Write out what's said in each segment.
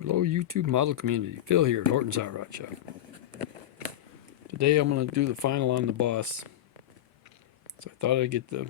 Hello YouTube model community, Phil here at Horton's Hot Rod Shop. Today I'm going to do the final on the bus. So I thought I'd get the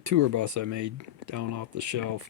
tour bus I made down off the shelf.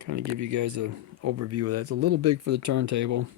Kind of give you guys an overview of that. It's a little big for the turntable.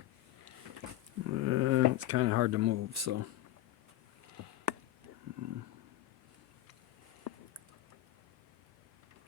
It's kind of hard to move, so.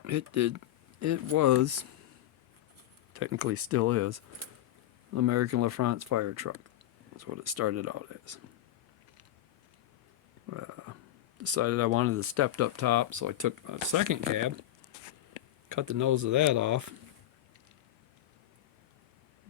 It was, technically still is, an American LaFrance fire truck. That's what it started out as. Decided I wanted the stepped up top, so I took a second cab, cut the nose of that off,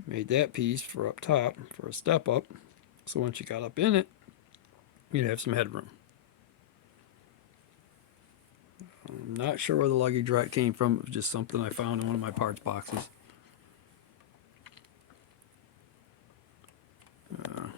made that piece for up top for a step up, so once you got up in it, you'd have some headroom. I'm not sure where the luggage rack came from. It was just something I found in one of my parts boxes.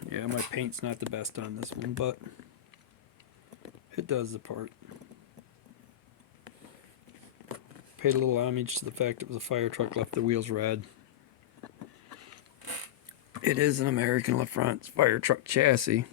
Yeah, my paint's not the best on this one, but it does the part. Paid a little homage to the fact it was a fire truck, left the wheels red. It is an American LaFrance fire truck chassis.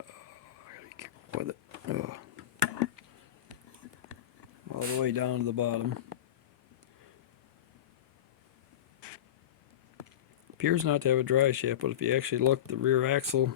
I gotta be careful with it. All the way down to the bottom. Appears not to have a dry shaft, but if you actually look, the rear axle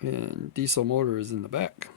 and diesel motor is in the back.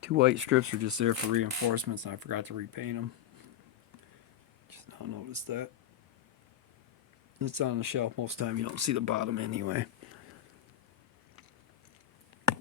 Two white strips are just there for reinforcements, and I forgot to repaint them. Just now noticed that. It's on the shelf most of the time. You don't see the bottom anyway.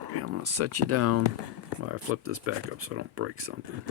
Okay, I'm going to set you down while I flip this back up so I don't break something.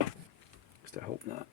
At least I hope not.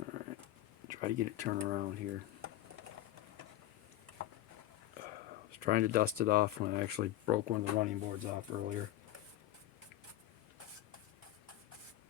Alright, try to get it turned around here. I was trying to dust it off when I actually broke one of the running boards off earlier.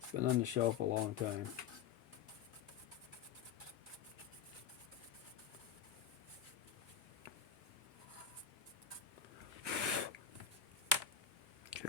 It's been on the shelf a long time.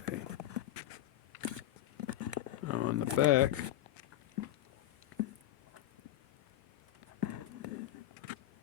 Okay. Now on the back,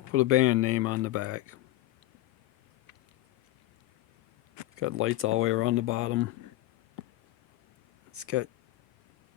put a band name on the back. It's got lights all the way around the bottom. It's got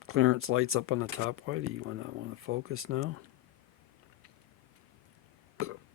clearance lights up on the top. Why do you want to focus now?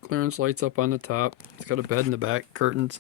Clearance lights up on the top. It's got a bed in the back, curtains,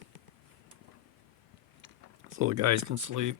so the guys can sleep.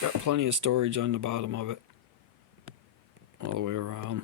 Got plenty of storage on the bottom of it, all the way around.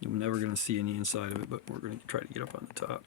You're never going to see any inside of it, but we're going to try to get up on the top.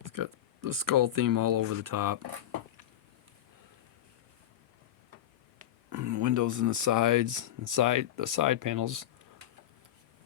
It's got the skull theme all over the top. Windows in the sides, and the side panels.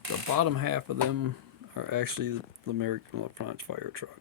The bottom half of them are actually the American LaFrance fire truck.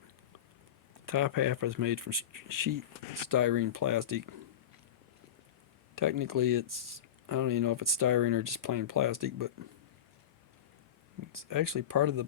The top half is made from sheet styrene plastic. Technically, I don't even know if it's styrene or just plain plastic, but it's actually part of the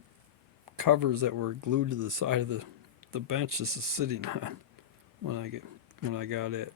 covers that were glued to the side of the bench this is sitting on when I got it.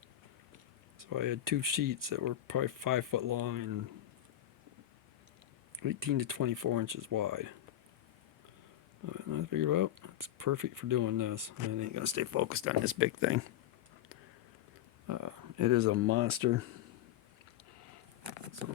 So I had two sheets that were probably 5 foot long and 18 to 24 inches wide. And I figured, well, it's perfect for doing this. I ain't gonna stay focused on this big thing. It is a monster. So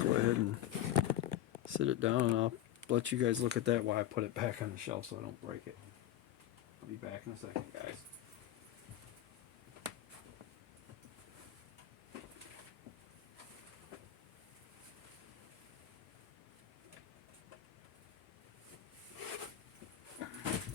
go ahead and sit it down, and I'll let you guys look at that while I put it back on the shelf so I don't break it. I'll be back in a second, guys.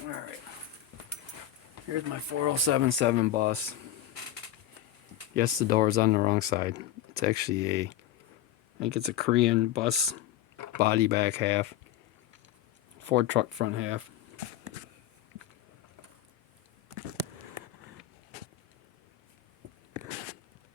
Alright. Here's my 4077 bus. Yes, the door is on the wrong side. It's actually I think it's a Korean bus body back half, Ford truck front half.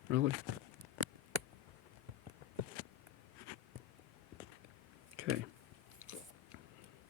Really? Okay.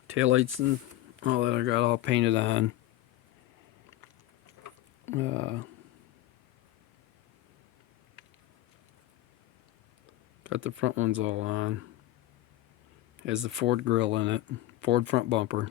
Taillights and all that I got all painted on. Got the front ones all on. Has the Ford grill in it. Ford front bumper.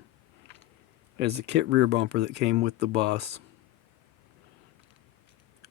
Has the kit rear bumper that came with the bus.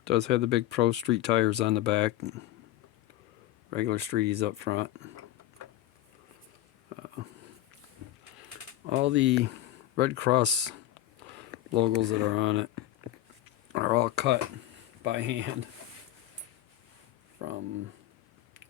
Does have the big Pro Street tires on the back. Regular streeties up front. All the Red Cross logos that are on it are all cut by hand from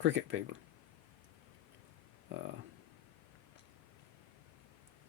Cricut paper.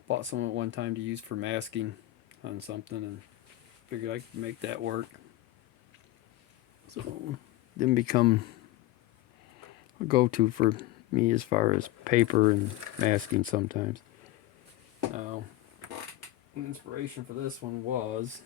Bought some at one time to use for masking on something and figured I could make that work. So didn't become a go-to for me as far as paper and masking sometimes. Now, the inspiration for this one was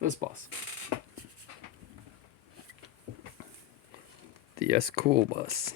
this bus. The S-Cool bus.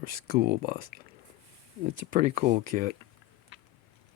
Or school bus. It's a pretty cool kit.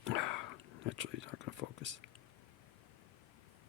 Actually, it's not going to focus.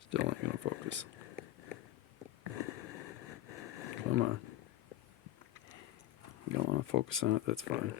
Still ain't going to focus. Come on. You don't want to focus on it, that's fine.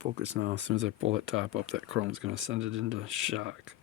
Focus now. As soon as I pull that top up, that chrome's going to send it into shock.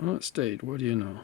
Oh, it stayed. What do you know?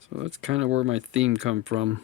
So that's kind of where my theme come from.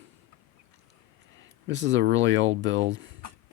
This is a really old build.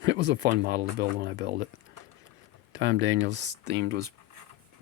It was a fun model to build when I built it. Tom Daniels themed was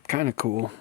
kind of cool.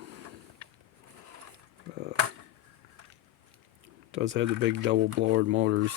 Does have the big double blowered motors.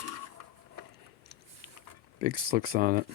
Big slicks on it.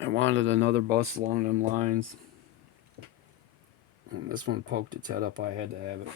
I wanted another bus along them lines. And this one poked its head up. I had to have it.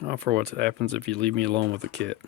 Well, for what happens if you leave me alone with a kit.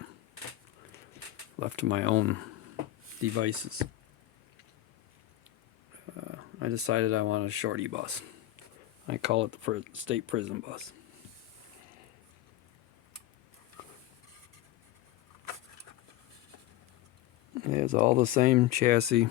Left to my own devices. I decided I wanted a shorty bus. I call it the state prison bus. It has all the same chassis.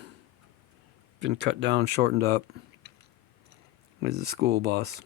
Been cut down, shortened up. It's a school bus.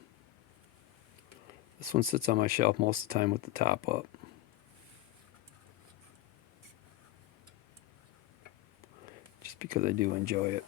This one sits on my shelf most of the time with the top up. Just because I do enjoy it.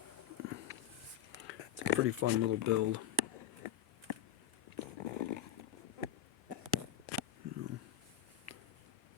It's a pretty fun little build.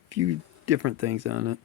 Few different things on it.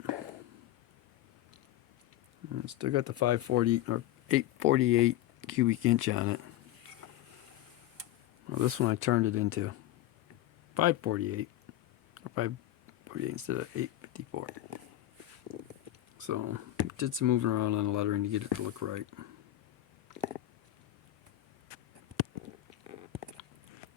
Still got the 540 or 848 cubic inch on it. Well, this one I turned it into 548 or 548 instead of 854. So did some moving around on the lettering to get it to look right.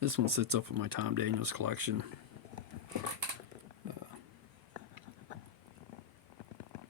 This one sits up with my Tom Daniels collection.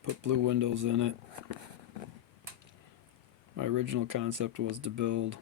Put blue windows in it. My original concept was to build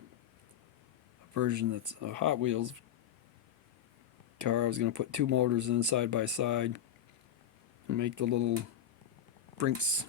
a version that's a Hot Wheels car. I was going to put two motors in side by side and make the little Brinks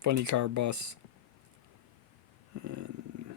funny car bus. And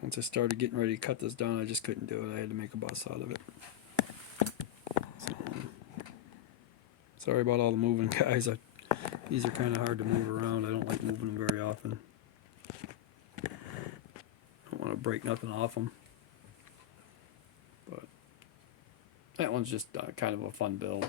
once I started getting ready to cut this down, I just couldn't do it. I had to make a bus out of it. So, sorry about all the moving, guys. These are kind of hard to move around. I don't like moving them very often. Don't want to break nothing off them. But that one's just kind of a fun build.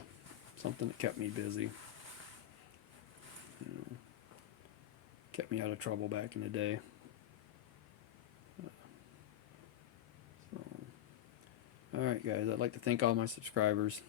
Something that kept me busy. You know, kept me out of trouble back in the day. Alright guys, I'd like to thank all my subscribers.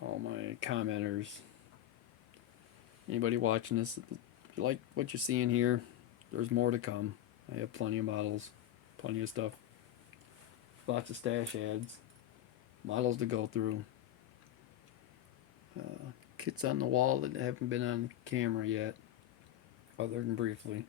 All my commenters. Anybody watching this, if you like what you're seeing here, there's more to come. I have plenty of models, plenty of stuff, lots of stash ads. models to go through. Kits on the wall that haven't been on camera yet, other than briefly.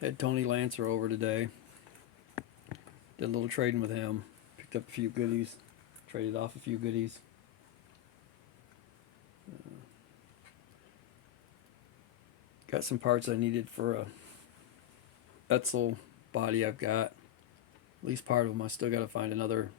Had Tony Lancer over today. Did a little trading with him. Picked up a few goodies. Traded off a few goodies. Got some parts I needed for a Etzel body I've got. At least part of them. I still got to find another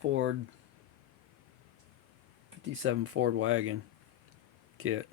Ford 57 Ford wagon kit.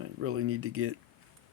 I really need to get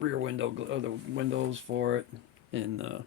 rear window the windows for it, and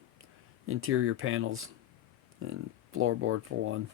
interior panels and floorboard for one,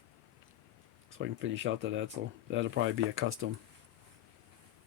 so I can finish out that Etzel. That'll probably be a custom.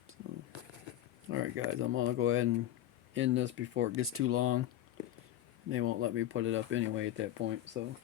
So, all right, guys, I'm gonna go ahead and end this before it gets too long. They won't let me put it up anyway at that point. So,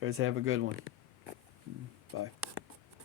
guys, have a good one. Bye.